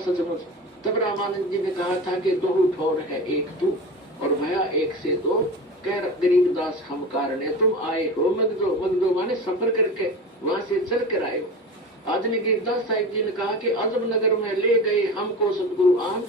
सचमुच। तब रामानंद जी ने कहा था कि दो ठोर है एक तू, और भया एक से दो, कह गरीब दास हम कारण है, तुम आए हो मगदो, मगदो माने सफर करके वहां से चल कर आए हो। आज ने गिरदास साहिब जी ने कहा कि अजब नगर में ले गए हमको सतगुरु आन,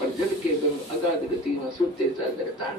और जल के गम अगाध गति में सुते चादर तान।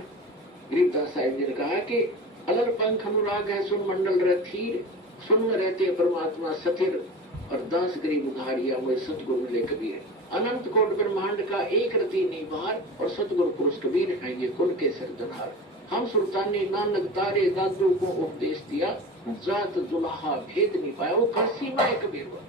गरीबदास साहिब जी ने कहा कि अलर पंख अनुराग है सुन मंडल रथीर, सुन में रहते परमात्मा सथिर, और दास गरीब उधारिया मुझे सतगुरु मिले कबीर। अनंत कोट ब्रह्मांड का एक रति निवार, और सतगुरु पुरुष कबीर है ये कुल के सिरजनहार। हम सुल्तानी नानक तारे दादू को उपदेश दिया, जात जुलाहा भेद नहीं पाया, वो काशी में कबीर हुआ।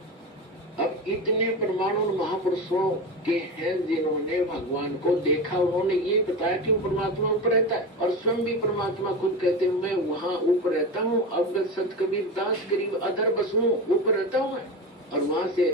अब इतने परमाणु महापुरुषों के हैं जिन्होंने भगवान को देखा, उन्होंने ये बताया कि वो परमात्मा ऊपर रहता है, और स्वयं भी परमात्मा खुद कहते हैं मैं वहाँ ऊपर रहता हूँ। अब सत कबीर दास गरीब अधर बसूं, ऊपर रहता हूँ मैं, और वहां से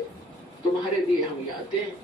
तुम्हारे लिए हम आते हैं।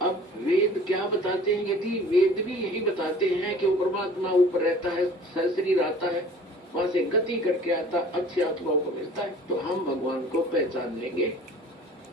अब वेद क्या बताते हैं? यदि वेद भी यही बताते हैं कि वो परमात्मा ऊपर रहता है, शरीर आता है, वहां से गति करके आता, अच्छी आत्माओं को मिलता है, तो हम भगवान को पहचान लेंगे।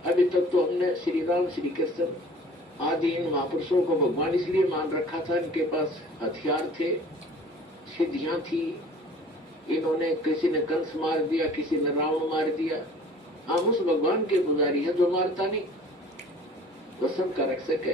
अभी तक तो हमने श्री राम, श्री कृष्ण आदि इन महापुरुषों को भगवान इसलिए मान रखा था, इनके पास हथियार थे, सिद्धियां थी, इन्होंने किसी ने कंस मार दिया, किसी ने रावण मार दिया। हम उस भगवान के पुजारी है जो मारता नहीं, वो सबका रक्षक है,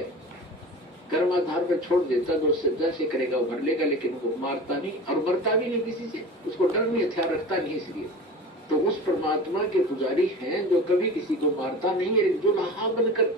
कर्माधार पर छोड़ देता, जो जैसे करेगा वो कर लेगा, लेकिन वो मारता नहीं और मरता भी नहीं किसी से, उसको डर नहीं, हथियार रखता नहीं। इसलिए तो उस परमात्मा के पुजारी हैं जो कभी किसी को मारता नहीं है, जो लहा बनकर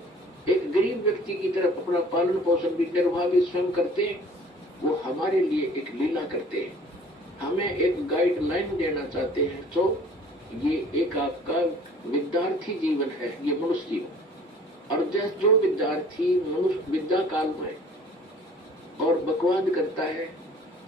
एक गरीब व्यक्ति की तरफ अपना पालन पोषण भी निर्वाह भी स्वयं करते हैं। वो हमारे लिए एक लीला करते हैं, हमें एक गाइडलाइन देना चाहते हैं। तो ये एक आपका विद्यार्थी जीवन है, ये मनुष्य जीवन। और जैसे जो विद्यार्थी मनुष्य विद्या काल में और बकवाद करता है,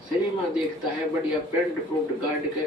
सिनेमा देखता है, बढ़िया पेंट फ्रूट गार्ड के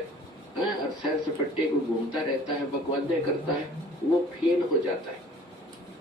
और सैर सपट्टे को घूमता रहता है, बकवादें करता है, वो फेल हो जाता है।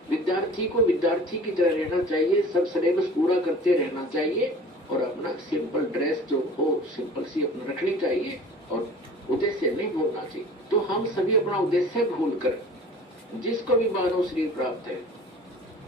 विद्यार्थी को विद्यार्थी की तरह रहना चाहिए, सब सिलेबस पूरा करते रहना चाहिए, और अपना सिंपल ड्रेस जो हो सिंपल सी अपना रखनी चाहिए, और उद्देश्य नहीं भूलना चाहिए। तो हम सभी अपना उद्देश्य भूलकर, जिसको भी मानव शरीर प्राप्त है,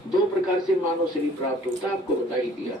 दो प्रकार से मानव शरीर प्राप्त होता है, आपको बता ही दिया।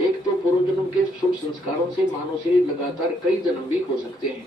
एक तो पूर्व जन्म के शुभ संस्कारों से मानव शरीर लगातार कई जन्म भी हो सकते हैं,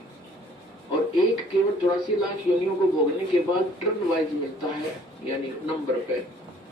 और एक केवल 84 लाख योनियों को भोगने के बाद टर्न वाइज मिलता है, यानी नंबर पे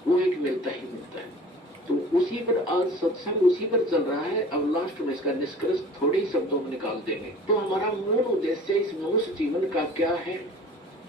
वो एक मिलता ही मिलता है। तो उसी पर आज सत्संग उसी पर चल रहा है। अब लास्ट में इसका निष्कर्ष थोड़े ही शब्दों में निकाल देंगे। तो हमारा मूल उद्देश्य इस मनुष्य जीवन का क्या है?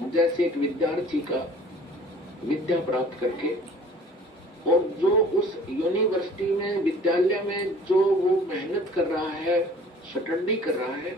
जैसे एक विद्यार्थी का विद्या प्राप्त करके, और जो उस यूनिवर्सिटी में विद्यालय में जो वो मेहनत कर रहा है, स्टडी कर रहा है,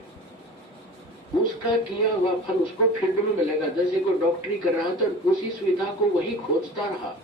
उसका किया हुआ फल उसको फील्ड में मिलेगा। जैसे कोई डॉक्टरी कर रहा था, उसी सुविधा को वही खोजता रहा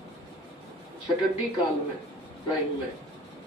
स्टडी काल में, टाइम में,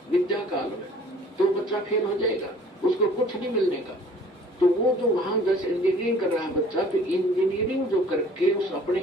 विद्या काल में, तो बच्चा फेल हो जाएगा, उसको कुछ नहीं मिलने का। तो वो जो वहां जैसे इंजीनियरिंग कर रहा है बच्चा, तो इंजीनियरिंग जो करके उस अपने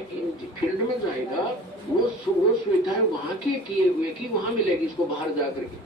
फील्ड में जाएगा, वो सुविधाएं वहां के किए हुए की वहां मिलेगी उसको बाहर जाकर के।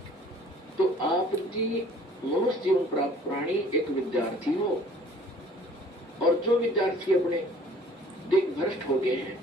तो आप जी मनुष्य जीवन प्राप्त प्राणी एक विद्यार्थी हो, और जो विद्यार्थी अपने दिग्भ्रष्ट हो गए हैं,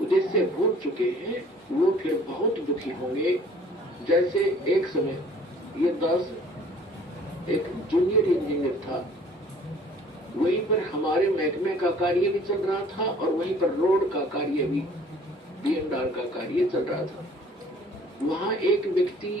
उद्देश्य भूल चुके हैं, वो फिर बहुत दुखी होंगे। जैसे एक समय ये दास एक जूनियर इंजीनियर था, वहीं पर हमारे महकमे का कार्य भी चल रहा था, और वहीं पर रोड का कार्य भी, बीएनआर का कार्य चल रहा था। वहां एक व्यक्ति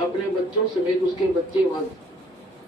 अपने बच्चों समेत, उसके बच्चे वहां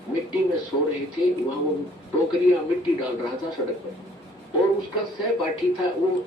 मिट्टी में सो रहे थे, वहां वो टोकरियां मिट्टी डाल रहा था सड़क पर, और उसका सहपाठी था, वो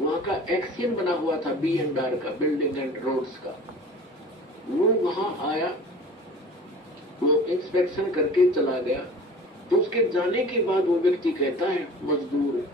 वहां का एक्शन बना हुआ था बीएनआर का, बिल्डिंग एंड रोड्स का। वो वहां आया, वो इंस्पेक्शन करके चला गया। तो उसके जाने के बाद वो व्यक्ति कहता है, मजदूर,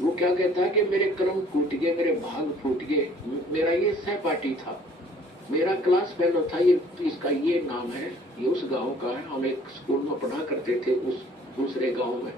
वो क्या कहता है कि मेरे कर्म फूट गए, मेरे भाग फूट गए। मेरा ये सहपाठी था, मेरा क्लास फेलो था, ये इसका ये नाम है, ये उस गांव का है, हम एक स्कूल में पढ़ा करते थे उस दूसरे गांव में,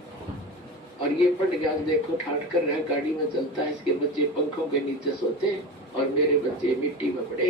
और ये पढ़ गया, देखो ठाट कर रहा है, गाड़ी में चलता है, इसके बच्चे पंखों के नीचे सोते हैं, और मेरे बच्चे मिट्टी में पड़े,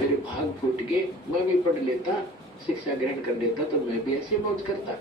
मेरे भाग फूट गए। मैं भी पढ़ लेता, शिक्षा ग्रहण कर लेता, तो मैं भी ऐसे मौज करता।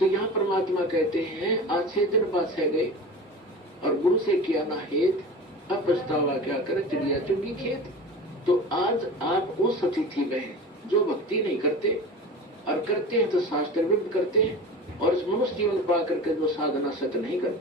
तो यहाँ परमात्मा कहते हैं, अच्छे दिन पास है गए, और गुरु से किया ना हेत, अब पछतावा क्या करे, चिड़िया चुंगी खेत। तो आज आप उस अतिथि में हैं जो भक्ति नहीं करते, और करते हैं तो शास्त्र विरुद्ध करते हैं, और इस मनुष्य जीवन पा करके जो साधना सत नहीं करते।